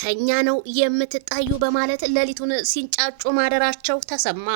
ከኛ ነው የምትጣዩ በማለት ሌሊቱን ሲንጫጩ ማደራቸው ተሰማ።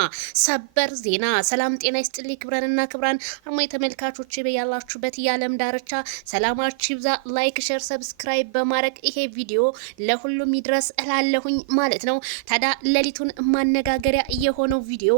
ሰበር ዜና። ሰላም ጤና ይስጥልኝ ክብረንና ክብራን አማይ ተመልካቾች በያላችሁበት የዓለም ዳርቻ ሰላማችሁ ይብዛ። ላይክ፣ ሼር፣ ሰብስክራይብ በማድረግ ይሄ ቪዲዮ ለሁሉም ይድረስ እላለሁኝ ማለት ነው። ታዲያ ሌሊቱን ማነጋገሪያ የሆነው ቪዲዮ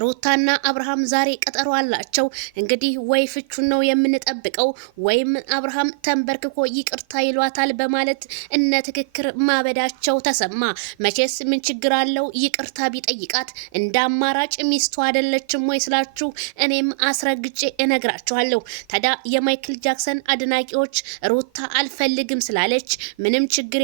ሩታና አብርሃም ዛሬ ቀጠሮ አላቸው። እንግዲህ ወይ ፍቹን ነው የምንጠብቀው ወይም አብርሃም ተንበርክኮ ይቅርታ ይሏታል በማለት እነ ትክክር ማበዳቸው ተሰማ። መቼስ ምን ችግር አለው ይቅርታ ቢጠይቃት? እንደ አማራጭ ሚስቱ አይደለችም ወይ ስላችሁ እኔም አስረግጬ እነግራችኋለሁ። ታዲያ የማይክል ጃክሰን አድናቂዎች ሩታ አልፈልግም ስላለች ምንም ችግር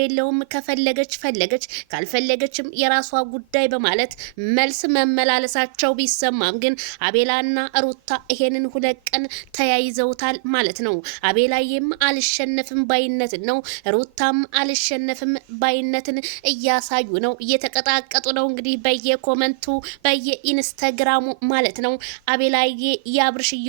የለውም፣ ከፈለገች ፈለገች፣ ካልፈለገችም የራሷ ጉዳይ በማለት መልስ መመላለሳቸው ቢሰማም ግን አቤላና ሩታ ይሄንን ሁለት ቀን ተያይዘውታል ማለት ነው። አቤላዬም አልሸነፍም ባይነትን ነው፣ ሩታም አልሸነፍም ባይነትን እያሳዩ ነው፣ እየተቀጣቀጡ ነው። እንግዲህ በየኮመንቱ በየኢንስታግራሙ ማለት ነው። አቤላዬ ያብርሽዬ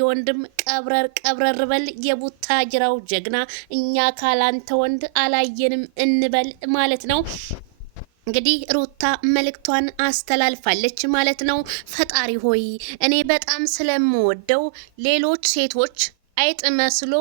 ወንድም ቀብረር በል የቡታጅራው ጀግና፣ እኛ ካላንተ ወንድ አላየንም እንበል ማለት ነው። እንግዲህ ሩታ መልእክቷን አስተላልፋለች ማለት ነው። ፈጣሪ ሆይ እኔ በጣም ስለምወደው ሌሎች ሴቶች አይጥ መስሎ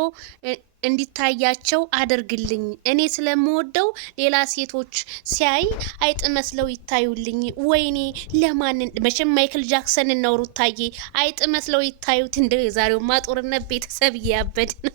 እንዲታያቸው አድርግልኝ። እኔ ስለምወደው ሌላ ሴቶች ሲያይ አይጥ መስለው ይታዩልኝ። ወይኔ ለማንን መቼም ማይክል ጃክሰን ነው ሩታዬ አይጥ መስለው ይታዩት። እንደ የዛሬው ማጦርነት ቤተሰብ እያበድን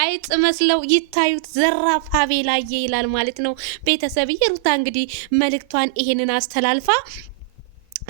አይጥ መስለው ይታዩት። ዘራፍ አቤላዬ ይላል ማለት ነው። ቤተሰብ የሩታ እንግዲህ መልእክቷን ይሄንን አስተላልፋ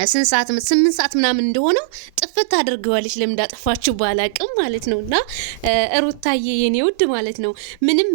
8 ሰዓት ምናምን እንደሆነው ጥፍት አድርገዋለች። ለምን እንዳጠፋችሁ ባላቅም ማለት ነውና ሩታዬ የኔ ውድ ማለት ነው ምንም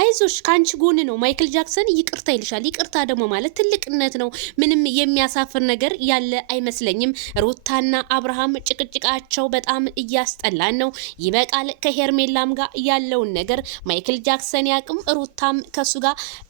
አይዞሽ፣ ካንቺ ጎን ነው። ማይክል ጃክሰን ይቅርታ ይልሻል። ይቅርታ ደግሞ ማለት ትልቅነት ነው። ምንም የሚያሳፍር ነገር ያለ አይመስለኝም። ሩታና አብርሃም ጭቅጭቃቸው በጣም እያስጠላን ነው። ይበቃል። ከሄርሜላም ጋር ያለውን ነገር ማይክል ጃክሰን ያቅም፣ ሩታም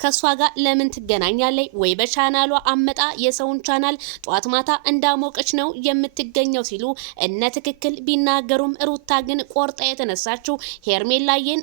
ከሷ ጋር ለምን ትገናኛለች? ወይ በቻናሏ አመጣ የሰውን ቻናል ጧት ማታ እንዳሞቀች ነው የምትገኘው ሲሉ እነ ትክክል ቢናገሩም ሩታ ግን ቆርጣ የተነሳችው ሄርሜላዬን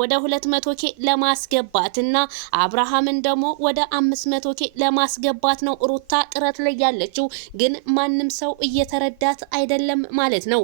ወደ 200K ለማስገባትና አብርሃምን ደግሞ ወደ 500K ለማስገባት ነው ሩታ ጥረት ላይ ያለችው። ግን ማንም ሰው እየተረዳት አይደለም ማለት ነው።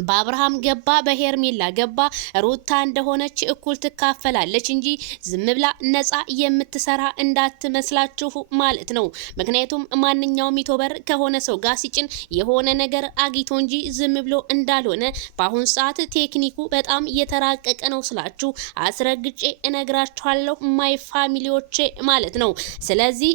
በአብርሃም ገባ በሄርሜላ ገባ ሩታ እንደሆነች እኩል ትካፈላለች እንጂ ዝም ብላ ነፃ የምትሰራ እንዳትመስላችሁ ማለት ነው። ምክንያቱም ማንኛውም ዩቲዩበር ከሆነ ሰው ጋር ሲጭን የሆነ ነገር አግኝቶ እንጂ ዝም ብሎ እንዳልሆነ በአሁን ሰዓት ቴክኒኩ በጣም እየተራቀቀ ነው ስላችሁ አስረግጬ እነግራችኋለሁ ማይ ፋሚሊዎቼ ማለት ነው። ስለዚህ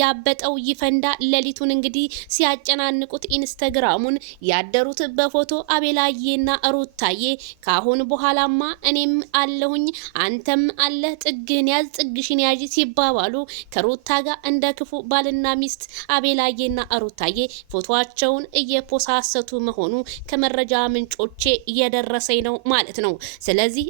ያበጠው ይፈንዳ። ሌሊቱን እንግዲህ ሲያጨናንቁት ኢንስታግራሙን ያደሩት በፎቶ አቤላዬ ና ሩታዬ ካሁን በኋላማ እኔም አለሁኝ አንተም አለ ጥግህን ያዝ ጥግሽን ያዥ ሲባባሉ ከሩታ ጋር እንደ ክፉ ባልና ሚስት አቤላዬና ሩታዬ ፎቶአቸውን እየፖሳሰቱ መሆኑ ከመረጃ ምንጮቼ እየደረሰኝ ነው ማለት ነው። ስለዚህ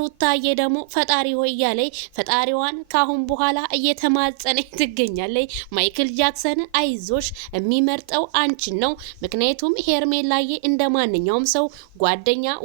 ሩታዬ ደግሞ ፈጣሪ ሆይ ያለይ ፈጣሪዋን ካሁን በኋላ እየተማጸነ ትገኛለች። ማይክል ጃክሰን አይዞሽ፣ የሚመርጠው አንቺን ነው። ምክንያቱም ሄርሜላዬ እንደማንኛውም ሰው ጓደኛ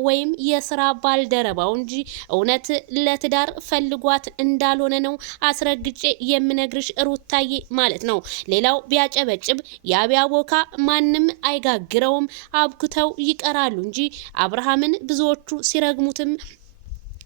ወይም የስራ ባልደረባው እንጂ እውነት ለትዳር ፈልጓት እንዳልሆነ ነው አስረግጬ የምነግርሽ ሩታዬ ማለት ነው። ሌላው ቢያጨበጭብ ያቢያቦካ ማንም አይጋግረውም፣ አብክተው ይቀራሉ እንጂ አብርሃምን ብዙዎቹ ሲረግሙትም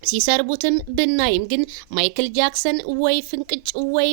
ሲሰርቡትም ብናይም ግን ማይክል ጃክሰን ወይ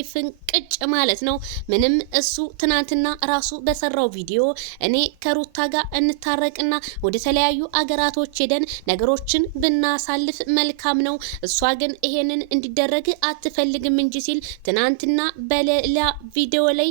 ፍንቅጭ ማለት ነው። ምንም እሱ ትናንትና ራሱ በሰራው ቪዲዮ እኔ ከሩታ ጋር እንታረቅና ወደ ተለያዩ አገራቶች ሄደን ነገሮችን ብናሳልፍ መልካም ነው፣ እሷ ግን ይሄንን እንዲደረግ አትፈልግም እንጂ ሲል ትናንትና በሌላ ቪዲዮ ላይ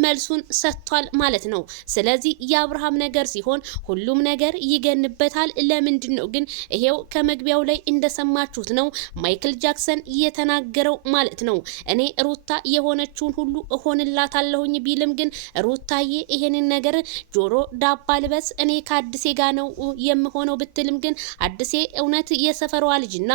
መልሱን ሰጥቷል ማለት ነው። ስለዚህ የአብርሃም ነገር ሲሆን ሁሉም ነገር ይገንበታል። ለምንድን ነው ግን ይሄው ከመግቢያው ላይ እንደሰማ ማችሁት ነው ማይክል ጃክሰን የተናገረው ማለት ነው። እኔ ሩታ የሆነችውን ሁሉ እሆንላታለሁኝ ቢልም ግን ሩታዬ ይሄንን ነገር ጆሮ ዳባ ልበስ እኔ ከአድሴ ጋር ነው የምሆነው ብትልም ግን አድሴ እውነት የሰፈሯ ልጅና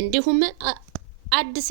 እንዲሁም አዲሴ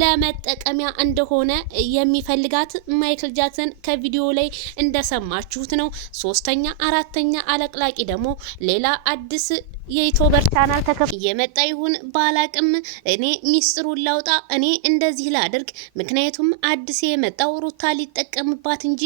ለመጠቀሚያ እንደሆነ የሚፈልጋት ማይክል ጃክሰን ከቪዲዮ ላይ እንደሰማችሁት ነው። ሶስተኛ አራተኛ አለቅላቂ ደግሞ ሌላ አዲስ የዩቲዩበር ቻናል የመጣ ይሁን ባላቅም እኔ ሚስጥሩን ላውጣ፣ እኔ እንደዚህ ላድርግ። ምክንያቱም አዲስ የመጣው ሩታ ሊጠቀምባት እንጂ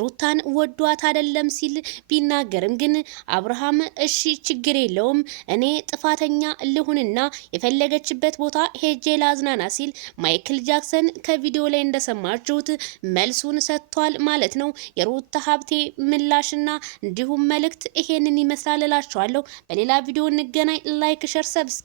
ሩታን ወዷት አይደለም ሲል ቢናገርም ግን አብርሃም እሺ ችግር የለውም እኔ ጥፋተኛ ልሁንና የፈለገችበት ቦታ ሄጄ ላዝናና ሲል ማይክል ጃክሰን ከቪዲዮ ላይ እንደሰማችሁት መልሱን ሰጥቷል ማለት ነው። የሩታ ሀብቴ ምላሽና እንዲሁም መልእክት ይሄንን ይመስላል እላችኋለሁ። በሌላ ቪዲዮ እንገናኝ። ላይክ ሸር ሰብስክራይብ